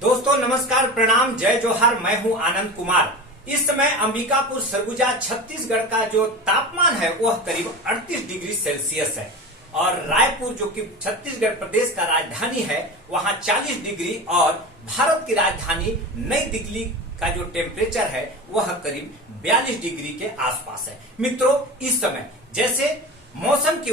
दोस्तों नमस्कार, प्रणाम, जय जोहार। मैं हूं आनंद कुमार। इस समय अंबिकापुर सरगुजा छत्तीसगढ़ का जो तापमान है वह करीब 38 डिग्री सेल्सियस है और रायपुर जो कि छत्तीसगढ़ प्रदेश का राजधानी है वहां 40 डिग्री और भारत की राजधानी नई दिल्ली का जो टेम्परेचर है वह करीब 42 डिग्री के आसपास है। मित्रों, इस समय जैसे मौसम की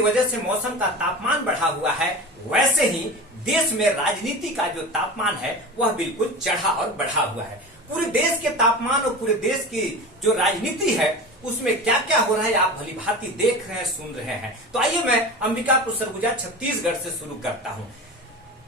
वजह से मौसम का तापमान बढ़ा हुआ है, वैसे ही देश में राजनीति का जो तापमान है वह बिल्कुल चढ़ा और बढ़ा हुआ है। पूरे देश के तापमान और पूरे देश की जो राजनीति है उसमें क्या क्या हो रहा है आप भली भांति देख रहे हैं, सुन रहे हैं। तो आइए मैं अंबिकापुर सरगुजा छत्तीसगढ़ से शुरू करता हूं।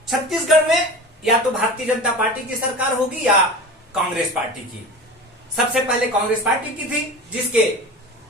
छत्तीसगढ़ में या तो भारतीय जनता पार्टी की सरकार होगी या कांग्रेस पार्टी की। सबसे पहले कांग्रेस पार्टी की थी, जिसके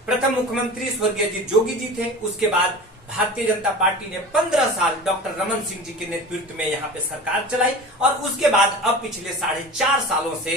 प्रथम मुख्यमंत्री स्वर्गीय अजीत जोगी जी थे। उसके बाद भारतीय जनता पार्टी ने 15 साल डॉक्टर रमन सिंह जी के नेतृत्व में यहाँ पे सरकार चलाई और उसके बाद अब पिछले 4.5 सालों से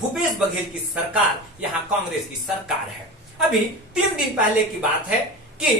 भूपेश बघेल की सरकार यहाँ कांग्रेस की सरकार है। अभी 3 दिन पहले की बात है कि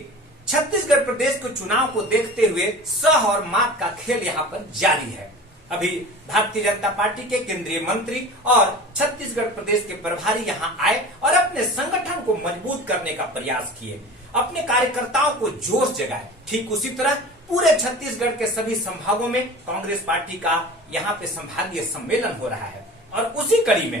छत्तीसगढ़ प्रदेश के चुनाव को देखते हुए सह और मात का खेल यहाँ पर जारी है। अभी भारतीय जनता पार्टी के केंद्रीय मंत्री और छत्तीसगढ़ प्रदेश के प्रभारी यहाँ आए और अपने संगठन को मजबूत करने का प्रयास किए, अपने कार्यकर्ताओं को जोश जगाए। ठीक उसी तरह पूरे छत्तीसगढ़ के सभी संभागों में कांग्रेस पार्टी का यहाँ पे संभागीय सम्मेलन हो रहा है और उसी कड़ी में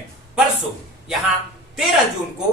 परसों यहाँ 13 जून को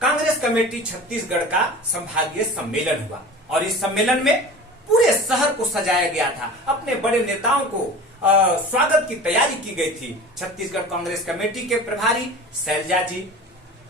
कांग्रेस कमेटी छत्तीसगढ़ का संभागीय सम्मेलन हुआ और इस सम्मेलन में पूरे शहर को सजाया गया था। अपने बड़े नेताओं को स्वागत की तैयारी की गई थी। छत्तीसगढ़ कांग्रेस कमेटी के प्रभारी शैलजा जी,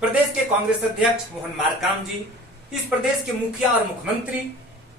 प्रदेश के कांग्रेस अध्यक्ष मोहन मारकाम जी, इस प्रदेश के मुखिया और मुख्यमंत्री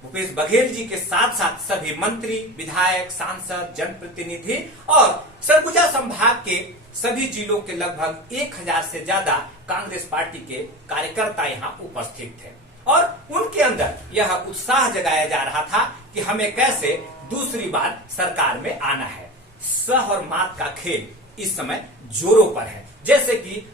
भूपेश बघेल जी के साथ साथ सभी मंत्री, विधायक, सांसद, जनप्रतिनिधि और सरगुजा संभाग के सभी जिलों के लगभग 1000 से ज्यादा कांग्रेस पार्टी के कार्यकर्ता यहाँ उपस्थित थे और उनके अंदर यह उत्साह जगाया जा रहा था कि हमें कैसे दूसरी बार सरकार में आना है। सह और मात का खेल इस समय जोरों पर है। जैसे कि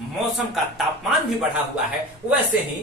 मौसम का तापमान भी बढ़ा हुआ है, वैसे ही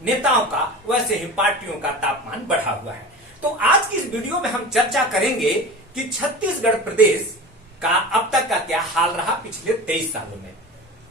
नेताओं का, वैसे ही पार्टियों का तापमान बढ़ा हुआ है। तो आज की इस वीडियो में हम चर्चा करेंगे कि छत्तीसगढ़ प्रदेश का अब तक का क्या हाल रहा पिछले 23 सालों में।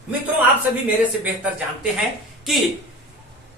मित्रों, आप सभी मेरे से बेहतर जानते हैं कि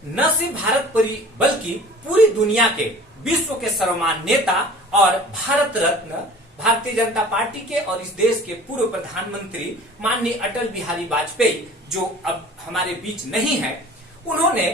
न सिर्फ भारत बल्कि पूरी दुनिया के विश्व के सर्वमान्य नेता और भारत रत्न भारतीय जनता पार्टी के और इस देश के पूर्व प्रधानमंत्री माननीय अटल बिहारी वाजपेयी, जो अब हमारे बीच नहीं है, उन्होंने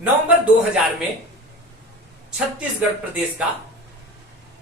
नवंबर 2000 में छत्तीसगढ़ प्रदेश का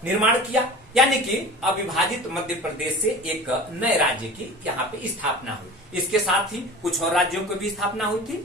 निर्माण किया, यानी कि अविभाजित मध्य प्रदेश से एक नए राज्य की यहाँ पे स्थापना हुई। इसके साथ ही कुछ और राज्यों की भी स्थापना हुई थी,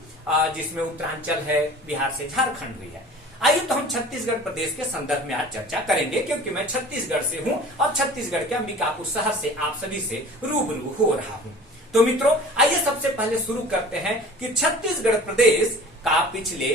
जिसमें उत्तरांचल है, बिहार से झारखंड हुई है। आइए तो हम छत्तीसगढ़ प्रदेश के संदर्भ में आज चर्चा करेंगे, क्योंकि मैं छत्तीसगढ़ से हूं और छत्तीसगढ़ के अंबिकापुर शहर से आप सभी से रूबरू हो रहा हूं। तो मित्रों, आइए सबसे पहले शुरू करते हैं कि छत्तीसगढ़ प्रदेश का पिछले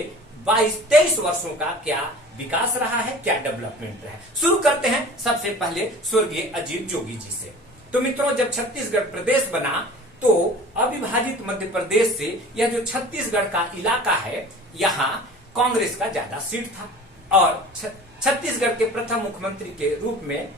22-23 वर्षों का क्या विकास रहा है, क्या डेवलपमेंट रहा है। शुरू करते हैं सबसे पहले स्वर्गीय अजीत जोगी जी से। तो मित्रों, जब छत्तीसगढ़ प्रदेश बना तो अविभाजित मध्य प्रदेश से यह जो छत्तीसगढ़ का इलाका है, यहाँ कांग्रेस का ज्यादा सीट था और छत्तीसगढ़ के प्रथम मुख्यमंत्री के रूप में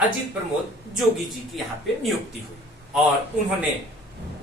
अजीत प्रमोद जोगी जी की यहाँ पे नियुक्ति हुई और उन्होंने,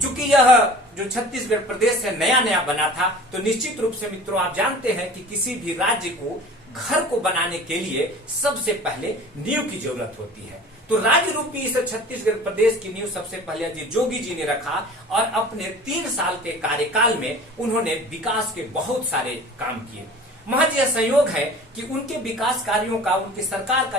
चूंकि यह जो छत्तीसगढ़ प्रदेश है नया नया बना था, तो निश्चित रूप से मित्रों आप जानते हैं कि किसी भी राज्य को घर को बनाने के लिए सबसे पहले नींव की जरूरत होती है। तो राज्य रूपी इस छत्तीसगढ़ प्रदेश की नींव सबसे पहले अजीत जोगी जी ने रखा और अपने 3 साल के कार्यकाल में उन्होंने विकास के बहुत सारे काम किए। महज यह संयोग है कि उनके विकास कार्यों का, उनकी सरकार का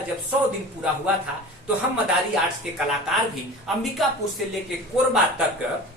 जब 100 दिन पूरा हुआ था तो हम मदारी आर्ट्स के कलाकार भी अंबिकापुर से लेकर कोरबा तक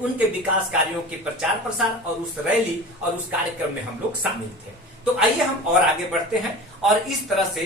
उनके विकास कार्यों के प्रचार प्रसार और उस रैली और उस कार्यक्रम में हम लोग शामिल थे। तो आइए हम और आगे बढ़ते हैं और इस तरह से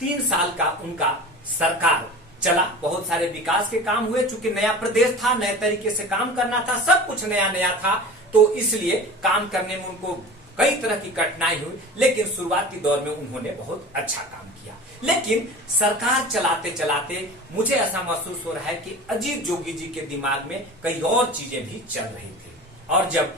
3 साल का उनका सरकार चला, बहुत सारे विकास के काम हुए। चूंकि नया प्रदेश था, नए तरीके से काम करना था, सब कुछ नया नया था, तो इसलिए काम करने में उनको कई तरह की कठिनाई हुई, लेकिन शुरुआती दौर में उन्होंने बहुत अच्छा काम किया। लेकिन सरकार चलाते चलाते मुझे ऐसा महसूस हो रहा है कि अजीत जोगी जी के दिमाग में कई और चीजें भी चल रही थी और जब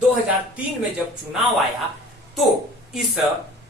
2003 में जब चुनाव आया तो इस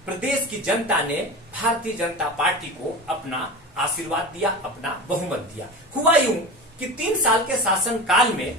प्रदेश की जनता ने भारतीय जनता पार्टी को अपना आशीर्वाद दिया, अपना बहुमत दिया। हुआ यूं कि 3 साल के शासन काल में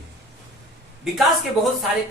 विकास के बहुत सारे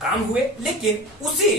काम हुए, लेकिन उसी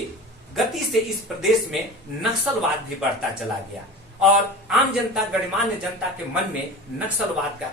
गति से इस प्रदेश में नक्सलवाद भी बढ़ता चला गया और आम जनता, गणमान्य जनता के मन में नक्सलवाद का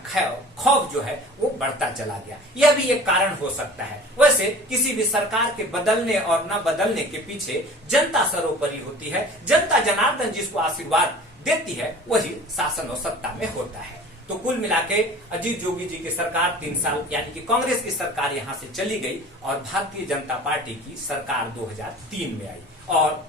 खौफ जो है वो बढ़ता चला गया। यह भी एक कारण हो सकता है। वैसे किसी भी सरकार के बदलने और न बदलने के पीछे जनता सर्वोपरि होती है। जनता जनार्दन जिसको आशीर्वाद देती है वही शासन और सत्ता में होता है। तो कुल मिलाके अजीत जोगी जी की सरकार 3 साल यानी कि कांग्रेस की सरकार यहां से चली गई और भारतीय जनता पार्टी की सरकार 2003 में आई और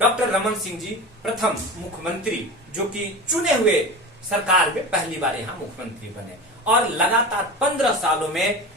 डॉक्टर रमन सिंह जी प्रथम मुख्यमंत्री जो कि चुने हुए सरकार में पहली बार यहां मुख्यमंत्री बने और लगातार 15 सालों में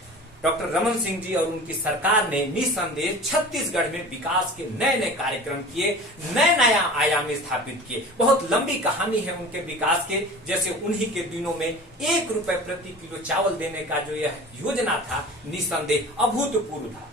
डॉक्टर रमन सिंह जी और उनकी सरकार ने निसंदेह छत्तीसगढ़ में विकास के नए नए कार्यक्रम किए, नए नया आयाम स्थापित किए। बहुत लंबी कहानी है उनके विकास के। जैसे उन्हीं के दिनों में 1 रुपए प्रति किलो चावल देने का जो यह योजना था, निसंदेह अभूतपूर्व था।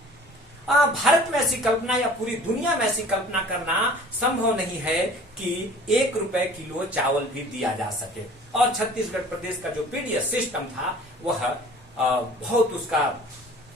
भारत में ऐसी कल्पना या पूरी दुनिया में ऐसी कल्पना करना संभव नहीं है कि 1 रुपए किलो चावल भी दिया जा सके। और छत्तीसगढ़ प्रदेश का जो पीडीएस सिस्टम था वह बहुत उसका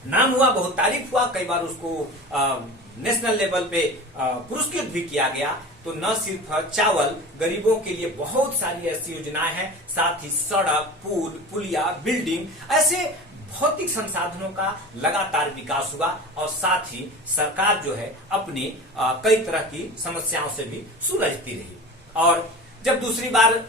नाम हुआ, बहुत तारीफ हुआ, कई बार उसको नेशनल लेवल पे पुरस्कृत भी किया गया। तो न सिर्फ चावल, गरीबों के लिए बहुत सारी ऐसी योजनाएं हैं, साथ ही सड़क, पुल, पुलिया, बिल्डिंग, ऐसे भौतिक संसाधनों का लगातार विकास हुआ और साथ ही सरकार जो है अपनी कई तरह की समस्याओं से भी सुलझती रही। और जब दूसरी बार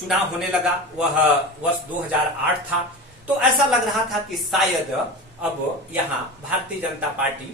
चुनाव होने लगा वह वर्ष 2008 था, तो ऐसा लग रहा था कि शायद अब यहाँ भारतीय जनता पार्टी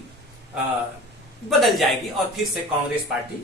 बदल जाएगी और फिर से कांग्रेस पार्टी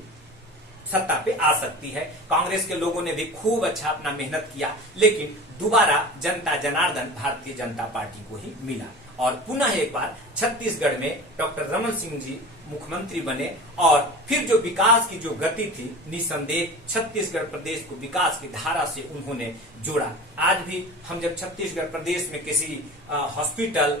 सत्ता पे आ सकती है। कांग्रेस के लोगों ने भी खूब अच्छा अपना मेहनत किया, लेकिन दोबारा जनता जनार्दन भारतीय जनता पार्टी को ही मिला और पुनः एक बार छत्तीसगढ़ में डॉक्टर रमन सिंह जी मुख्यमंत्री बने और फिर जो विकास की जो गति थी, निसंदेह छत्तीसगढ़ प्रदेश को विकास की धारा से उन्होंने जोड़ा। आज भी हम जब छत्तीसगढ़ प्रदेश में किसी हॉस्पिटल,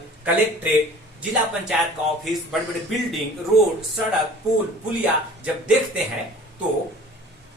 कलेक्ट्रेट, जिला पंचायत का ऑफिस, बड़े बड़े बिल्डिंग, रोड, सड़क, पुल, पुलिया जब देखते हैं तो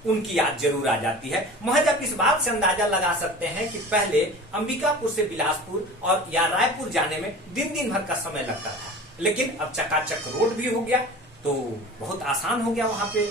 उनकी याद जरूर आ जाती है। महज आप इस बात से अंदाजा लगा सकते हैं कि पहले अंबिकापुर से बिलासपुर और या रायपुर जाने में दिन भर का समय लगता था, लेकिन अब चकाचक रोड भी हो गया तो बहुत आसान हो गया वहां पे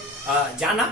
जाना।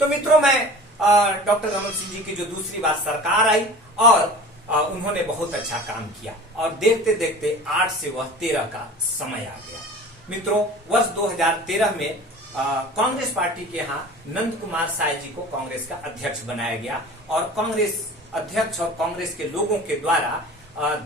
तो मित्रों, मैं डॉक्टर रमन सिंह जी की जो दूसरी बार सरकार आई और उन्होंने बहुत अच्छा काम किया और देखते देखते 8 से वह 13 का समय आ गया। मित्रों, वर्ष 2013 में कांग्रेस पार्टी के यहाँ नंद कुमार साय जी को कांग्रेस का अध्यक्ष बनाया गया और कांग्रेस अध्यक्ष और कांग्रेस के लोगों के द्वारा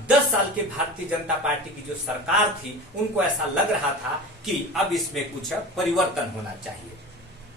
10 साल के भारतीय जनता पार्टी की जो सरकार थी उनको ऐसा लग रहा था कि अब इसमें कुछ परिवर्तन होना चाहिए।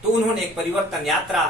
तो उन्होंने एक परिवर्तन यात्रा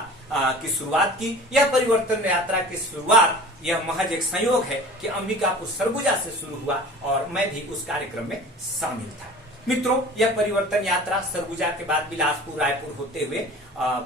की शुरुआत की। यह परिवर्तन यात्रा की शुरुआत यह महज एक संयोग है कि अंबिकापुर सरगुजा से शुरू हुआ और मैं भी उस कार्यक्रम में शामिल था। मित्रों, यह परिवर्तन यात्रा सरगुजा के बाद बिलासपुर, रायपुर होते हुए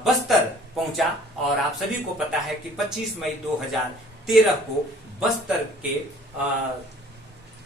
बस्तर पहुंचा और आप सभी को पता है कि 25 मई 2013 को बस्तर के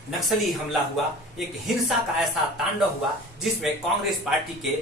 नक्सली हमला हुआ। एक हिंसा का ऐसा तांडव हुआ जिसमें कांग्रेस पार्टी के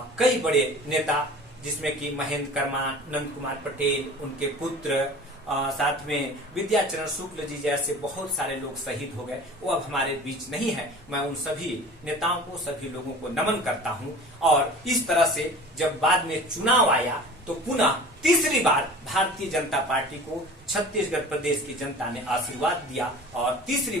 कई बड़े नेता, जिसमें कि महेंद्र कर्मा, नंद कुमार पटेल, उनके पुत्र, साथ में विद्याचरण शुक्ल जी जैसे बहुत सारे लोग शहीद हो गए। वो अब हमारे बीच नहीं है। मैं उन सभी नेताओं को, सभी लोगों को नमन करता हूं। और इस तरह से जब बाद में चुनाव आया तो पुनः तीसरी बार भारतीय जनता पार्टी को छत्तीसगढ़ प्रदेश की जनता ने आशीर्वाद दिया और तीसरी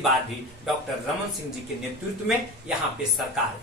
बार भी डॉक्टर रमन सिंह जी के नेतृत्व में यहाँ पे सरकार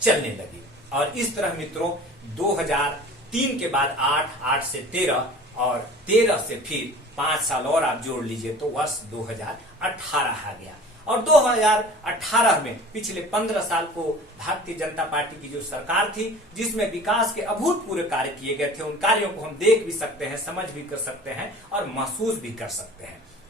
चलने लगी। और इस तरह मित्रों 2003 के बाद 8 से 13 और 13 से फिर 5 साल और आप जोड़ लीजिए तो वर्ष 2018 आ गया। और 2018 में पिछले 15 साल को भारतीय जनता पार्टी की जो सरकार थी, जिसमें विकास के अभूतपूर्व कार्य किए गए थे, उन कार्यों को हम देख भी सकते हैं, समझ भी कर सकते हैं और महसूस भी कर सकते हैं।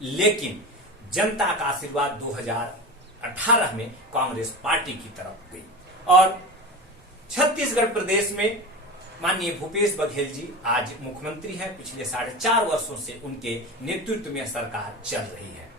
लेकिन जनता का आशीर्वाद 2018 में कांग्रेस पार्टी की तरफ गई और छत्तीसगढ़ प्रदेश में माननीय भूपेश बघेल जी आज मुख्यमंत्री हैं। पिछले 4.5 वर्षों से उनके नेतृत्व में सरकार चल रही है।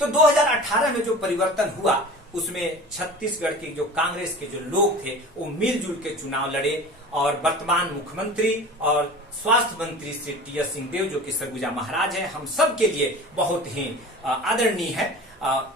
तो 2018 में जो परिवर्तन हुआ उसमें छत्तीसगढ़ के जो कांग्रेस के जो लोग थे वो मिलजुल के चुनाव लड़े और वर्तमान मुख्यमंत्री और स्वास्थ्य मंत्री श्री टी.एस. सिंहदेव जो कि सरगुजा महाराज हैं, हम सब के लिए बहुत ही आदरणीय है।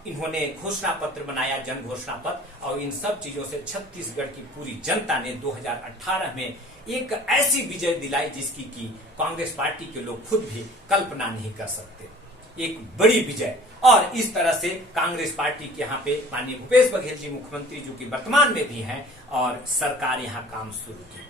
इन्होंने घोषणा पत्र बनाया, जन घोषणा पत्र, और इन सब चीजों से छत्तीसगढ़ की पूरी जनता ने 2018 में एक ऐसी विजय दिलाई जिसकी की कांग्रेस पार्टी के लोग खुद भी कल्पना नहीं कर सकते। एक बड़ी विजय। और इस तरह से कांग्रेस पार्टी के यहाँ पे माननीय भूपेश बघेल जी मुख्यमंत्री जो कि वर्तमान में भी हैं, और सरकार यहाँ काम शुरू की।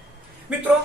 मित्रों,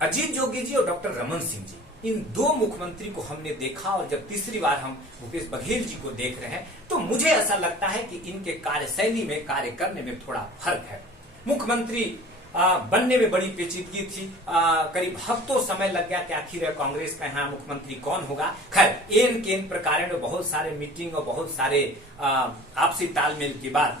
अजीत जोगी जी और डॉक्टर रमन सिंह जी, इन दो मुख्यमंत्री को हमने देखा, और जब तीसरी बार हम भूपेश बघेल जी को देख रहे हैं तो मुझे ऐसा लगता है कि इनके कार्यशैली में, कार्य करने में थोड़ा फर्क है। मुख्यमंत्री बनने में बड़ी पेचीदगी थी, करीब हफ्तों समय लग गया कि आखिर कांग्रेस का यहाँ मुख्यमंत्री कौन होगा। खैर एन केन प्रकार बहुत सारे मीटिंग और बहुत सारे आपसी तालमेल के बाद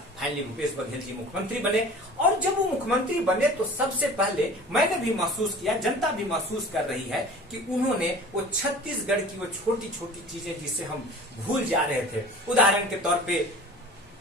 फाइनली भूपेश बघेल जी मुख्यमंत्री बने। और जब वो मुख्यमंत्री बने तो सबसे पहले मैंने भी महसूस किया, जनता भी महसूस कर रही है कि उन्होंने वो छत्तीसगढ़ की वो छोटी छोटी चीजें जिसे हम भूल जा रहे थे, उदाहरण के तौर पे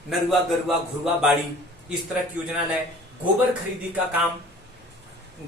नरुआ गरुआ घुरुआ बाड़ी, इस तरह की योजना लाए, गोबर खरीदी का काम,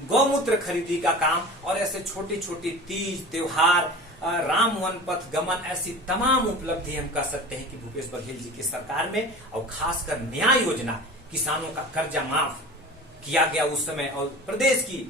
गौमूत्र खरीदी का काम, और ऐसे छोटी छोटी तीज त्योहार, राम वन पथ गमन, ऐसी तमाम उपलब्धि हम कह सकते हैं कि भूपेश बघेल जी की सरकार में, और खासकर न्याय योजना, किसानों का कर्जा माफ किया गया उस समय। और प्रदेश की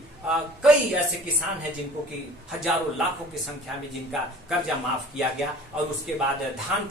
कई ऐसे किसान हैं जिनको कि हजारों लाखों की संख्या में जिनका कर्जा माफ किया गया। और उसके बाद धान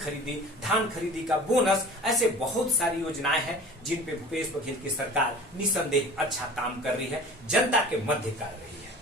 खरीदी का बोनस, ऐसे बहुत सारी योजनाएं हैं जिन पे भूपेश बघेल की सरकार निसंदेह अच्छा काम कर रही है, जनता के मध्य कर रही है।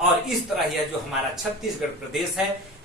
और इस तरह यह जो हमारा छत्तीसगढ़ प्रदेश है,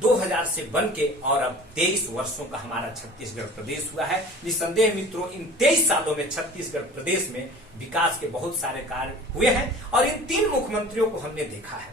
2000 से बन के और अब 23 वर्षों का हमारा छत्तीसगढ़ प्रदेश हुआ है। निसंदेह मित्रों, इन 23 सालों में छत्तीसगढ़ प्रदेश में विकास के बहुत सारे कार्य हुए हैं, और इन 3 मुख्यमंत्रियों को हमने देखा है,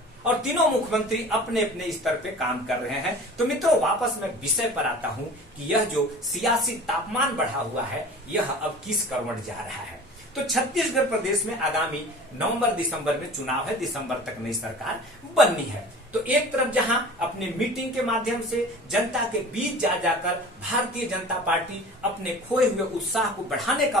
और तीनों मुख्यमंत्री अपने अपने स्तर पे काम कर रहे हैं। तो मित्रों, वापस मैं विषय पर आता हूं कि यह जो सियासी तापमान बढ़ा हुआ है, यह अब किस करवट जा रहा है। तो छत्तीसगढ़ प्रदेश में आगामी नवंबर दिसंबर में चुनाव है, दिसंबर तक नई सरकार बननी है। तो एक तरफ जहां अपने मीटिंग के माध्यम से जनता के बीच जा जाकर भारतीय जनता पार्टी अपने खोए हुए उत्साह को बढ़ाने का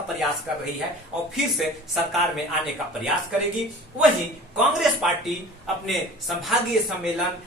प्रयास कर रही है और फिर से सरकार में आने का प्रयास करेगी, वहीं कांग्रेस पार्टी अपने संभागीय सम्मेलन,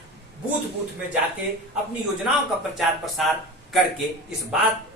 बूथ बूथ में जाके अपनी योजनाओं का प्रचार प्रसार करके इस बात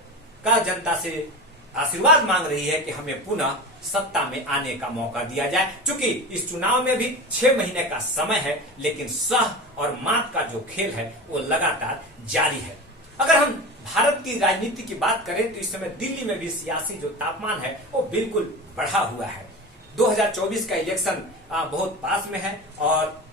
का जनता से आशीर्वाद मांग रही है कि हमें पुनः सत्ता में आने का मौका दिया जाए। चूंकि इस चुनाव में भी 6 महीने का समय है, लेकिन सह और मात का जो खेल है वो लगातार जारी है। अगर हम भारत की राजनीति की बात करें तो इस समय दिल्ली में भी सियासी जो तापमान है वो बिल्कुल बढ़ा हुआ है। 2024 का इलेक्शन बहुत पास में है, और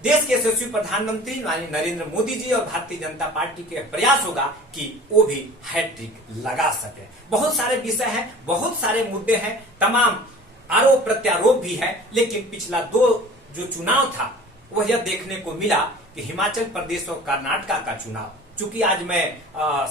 देश के यशस्वी प्रधानमंत्री माननीय नरेंद्र मोदी जी और भारतीय जनता पार्टी के प्रयास होगा कि वो भी हैट्रिक लगा सके। बहुत सारे विषय हैं, बहुत सारे मुद्दे हैं, तमाम आरोप प्रत्यारोप भी है, लेकिन पिछला 2 जो चुनाव था वह यह देखने को मिला कि हिमाचल प्रदेश और कर्नाटक का चुनाव, चूंकि आज मैं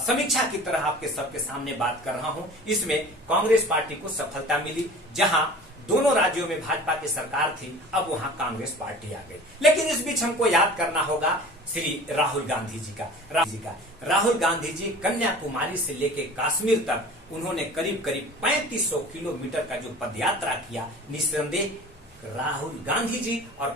समीक्षा की तरह आपके सबके सामने बात कर रहा हूं, इसमें कांग्रेस पार्टी को सफलता मिली। जहां दोनों राज्यों में भाजपा की सरकार थी, अब वहां कांग्रेस पार्टी आ गई। लेकिन इस बीच हमको याद करना होगा श्री राहुल गांधी जी का। राहुल गांधी जी कन्याकुमारी से लेकर कश्मीर तक उन्होंने करीब करीब 3500 किलोमीटर का जो पदयात्रा किया। निसंदेह राहुल गांधी जी और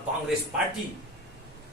कांग्रेस पार्टी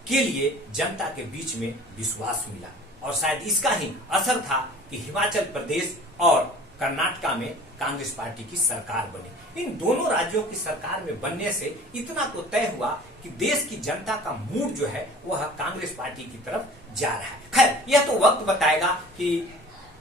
के लिए जनता के बीच में विश्वास मिला, और शायद इसका ही असर था कि हिमाचल प्रदेश और कर्नाटक में कांग्रेस पार्टी की सरकार बनी। इन दोनों राज्यों की सरकार में बनने से इतना तो तय हुआ कि देश की जनता का मूड जो है वह कांग्रेस पार्टी की तरफ जा रहा है। खैर, यह तो वक्त बताएगा कि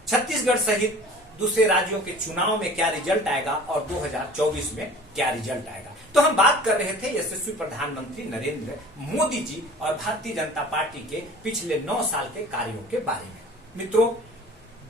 छत्तीसगढ़ सहित दूसरे राज्यों के चुनाव में क्या रिजल्ट आएगा और 2024 में क्या रिजल्ट आएगा। तो हम बात कर रहे थे यशस्वी प्रधानमंत्री नरेंद्र मोदी जी और भारतीय जनता पार्टी के पिछले 9 साल के कार्यों के बारे में। मित्रों,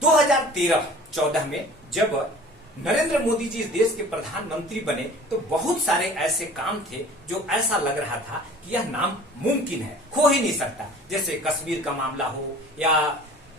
2013-14 में जब नरेंद्र मोदी जी इस देश के प्रधानमंत्री बने तो बहुत सारे ऐसे काम थे जो ऐसा लग रहा था कि यह नाम मुमकिन है, खो ही नहीं सकता। जैसे कश्मीर का मामला हो या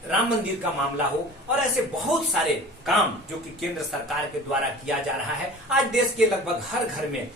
राम मंदिर का मामला हो, और ऐसे बहुत सारे काम जो कि केंद्र सरकार के द्वारा किया जा रहा है। आज देश के लगभग हर घर में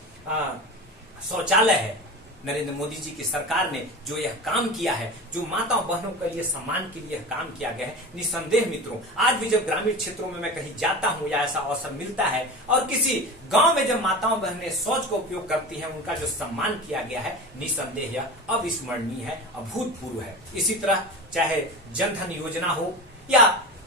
शौचालय है, नरेंद्र मोदी जी की सरकार ने जो यह काम किया है, जो माताओं बहनों के लिए सम्मान के लिए काम किया गया है, निसंदेह मित्रों आज भी जब ग्रामीण क्षेत्रों में मैं कहीं जाता हूं या ऐसा अवसर मिलता है और किसी गांव में जब माताओं बहनें शौच का उपयोग करती हैं, उनका जो सम्मान किया गया है, निसंदेह यह अविस्मरणीय है, अभूतपूर्व है। इसी तरह चाहे जनधन योजना हो या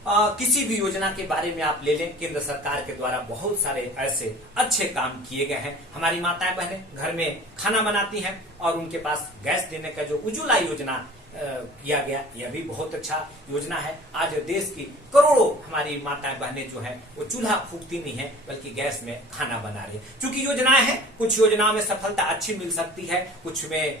किसी भी योजना के बारे में आप ले लें, केंद्र सरकार के द्वारा बहुत सारे ऐसे अच्छे काम किए गए हैं। हमारी माताएं बहनें घर में खाना बनाती हैं और उनके पास गैस देने का जो उज्ज्वला योजना किया गया, यह भी बहुत अच्छा योजना है। आज देश की करोड़ों हमारी माताएं बहनें जो हैं वो चूल्हा फूकती नहीं है, बल्कि गैस में खाना बना रही है। चूंकि योजनाएं हैं, कुछ योजनाओं में सफलता अच्छी मिल सकती है, कुछ में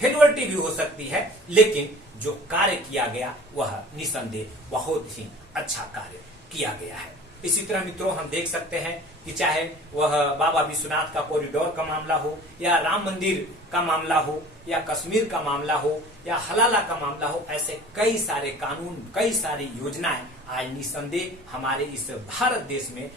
फेल्युरिटी भी हो सकती है, लेकिन जो कार्य किया गया वह निसंदेह बहुत ही अच्छा कार्य किया गया है। इसी तरह मित्रों हम देख सकते हैं कि चाहे वह बाबा विश्वनाथ का कॉरिडोर का मामला हो या राम मंदिर का मामला हो या कश्मीर का मामला हो या हलाला का मामला हो, ऐसे कई सारे कानून, कई सारी योजनाएं आज निसंदेह हमारे इस भारत देश में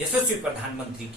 यशस्वी प्रधानमंत्री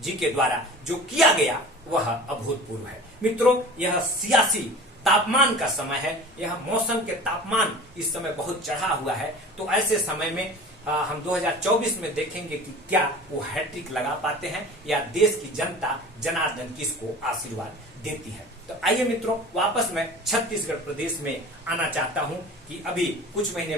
जी के द्वारा जो किया गया वह अभूतपूर्व है। मित्रों यह सियासी तापमान का समय है, यह मौसम के तापमान इस समय बहुत चढ़ा हुआ है, तो ऐसे समय में हम 2024 में देखेंगे कि क्या वो हैट्रिक लगा पाते हैं या देश की जनता जनार्दन किसको आशीर्वाद देती है। तो आइए मित्रों वापस मैं छत्तीसगढ़ प्रदेश में आना चाहता हूं कि अभी कुछ महीने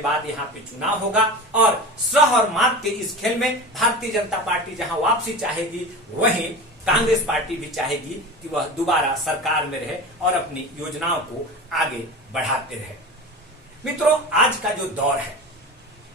बाद यहाँ पे चुनाव होगा और सह और मात के इस खेल में भारतीय जनता पार्टी जहां वापसी चाहेगी, वहीं कांग्रेस पार्टी भी चाहेगी कि वह दोबारा सरकार में रहे और अपनी योजनाओं को आगे बढ़ाते रहे। मित्रों आज का जो दौर है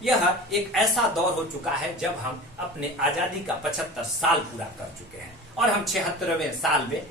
यह एक ऐसा दौर हो चुका है जब हम अपने आजादी का 75 साल पूरा कर चुके हैं और हम 76वें साल में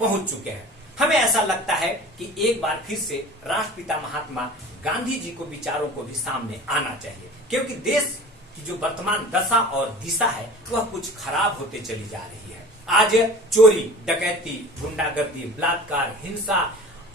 पहुंच चुके हैं। हमें ऐसा लगता है कि एक बार फिर से राष्ट्रपिता महात्मा गांधी जी को विचारों को भी सामने आना चाहिए, क्योंकि देश की जो वर्तमान दशा और दिशा है वह कुछ खराब होते चली जा रही है। आज चोरी, डकैती, गुंडागर्दी, बलात्कार, हिंसा,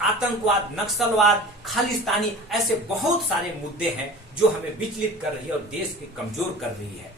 आतंकवाद, नक्सलवाद, खालिस्तानी, ऐसे बहुत सारे मुद्दे हैं जो हमें विचलित कर रही है और देश को कमजोर कर रही है।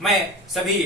मैं सभी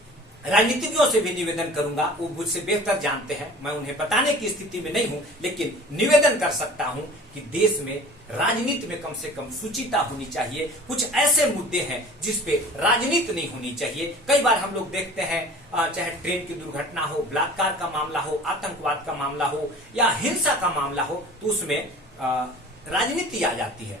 राजनीतिज्ञों से भी निवेदन करूंगा, वो मुझसे बेहतर जानते हैं, मैं उन्हें बताने की स्थिति में नहीं हूं, लेकिन निवेदन कर सकता हूं कि देश में राजनीति में कम से कम सुचिता होनी चाहिए। कुछ ऐसे मुद्दे हैं जिसपे राजनीति नहीं होनी चाहिए। कई बार हम लोग देखते हैं चाहे ट्रेन की दुर्घटना हो, बलात्कार का मामला हो, आतंकवाद का मामला हो या हिंसा का मामला हो, तो उसमें राजनीति आ जाती है।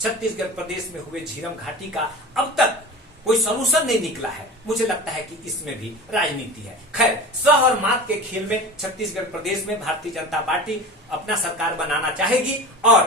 छत्तीसगढ़ प्रदेश में हुए झीरम घाटी का अब तक कोई सॉल्यूशन नहीं निकला है। मुझे लगता है कि इसमें भी राजनीति है। खैर, सह और मात के खेल में छत्तीसगढ़ प्रदेश में भारतीय जनता पार्टी अपना सरकार बनाना चाहेगी और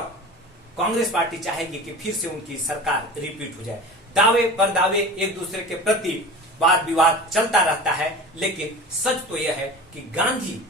कांग्रेस पार्टी चाहेगी कि फिर से उनकी सरकार रिपीट हो जाए। दावे पर दावे एक दूसरे के प्रति वाद विवाद चलता रहता है, लेकिन सच तो यह है कि गांधी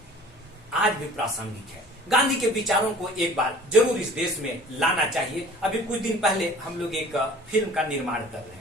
आज भी प्रासंगिक है। गांधी के विचारों को एक बार जरूर इस देश में लाना चाहिए। अभी कुछ दिन पहले हम लोग एक फिल्म का निर्माण कर रहे हैं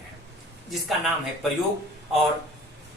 जिसका नाम है प्रयोग, और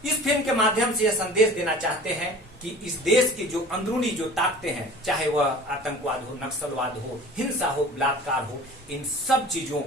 इस फिल्म के माध्यम से यह संदेश देना चाहते हैं कि इस देश की जो अंदरूनी जो ताकतें हैं, चाहे वह आतंकवाद हो, नक्सलवाद हो, हिंसा हो, बलात्कार हो, इन सब चीजों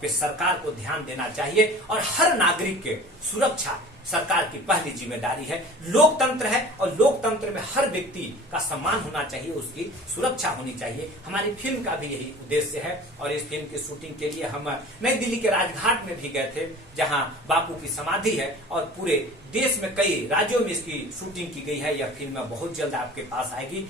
पे सरकार को ध्यान देना चाहिए और हर नागरिक के सुरक्षा सरकार की पहली जिम्मेदारी है। लोकतंत्र है और लोकतंत्र में हर व्यक्ति का सम्मान होना चाहिए, उसकी सुरक्षा होनी चाहिए। हमारी फिल्म का भी यही उद्देश्य है और इस फिल्म की शूटिंग के लिए हम नई दिल्ली के राजघाट में भी गए थे, जहां बापू की समाधि है और पूरे देश में कई राज्यों में इसकी शूटिंग की गई है। यह फिल्म बहुत जल्द आपके पास आएगी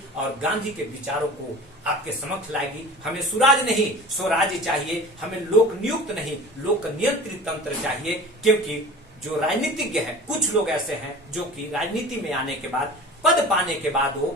और गांधी के विचारों को आपके समक्ष लाएगी। हमें सुराज नहीं स्वराज चाहिए, हमें लोक नियुक्त नहीं लोक नियंत्रित तंत्र चाहिए, क्योंकि जो राजनीतिज्ञ हैं, कुछ लोग ऐसे हैं जो कि राजनीति में आने के बाद, पद पाने के बाद वो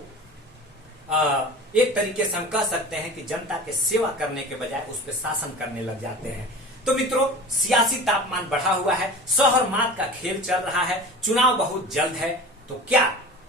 एक तरीके से हम कह सकते हैं कि जनता के सेवा करने के बजाय उस पर शासन करने लग जाते हैं। तो मित्रों सियासी तापमान बढ़ा हुआ है, सह और मात का खेल चल रहा है, चुनाव बहुत जल्द है। तो क्या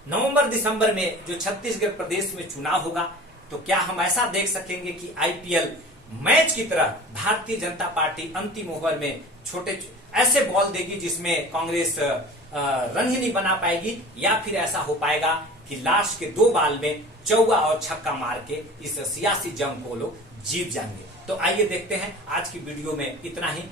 नवंबर दिसंबर में जो छत्तीसगढ़ प्रदेश में चुनाव होगा, तो क्या हम ऐसा देख सकेंगे कि आईपीएल मैच की तरह भारतीय जनता पार्टी अंतिम ओवर में छोटे ऐसे बॉल देगी जिसमें कांग्रेस रन ही नहीं बना पाएगी, या फिर ऐसा हो पाएगा कि लास्ट के 2 बॉल में चौका और छक्का मार के इस सियासी जंग को लोग जीत जाएंगे। तो आइए देखते हैं। आज की वीडियो में इतना ही।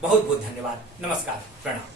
बहुत बहुत धन्यवाद। नमस्कार, प्रणाम।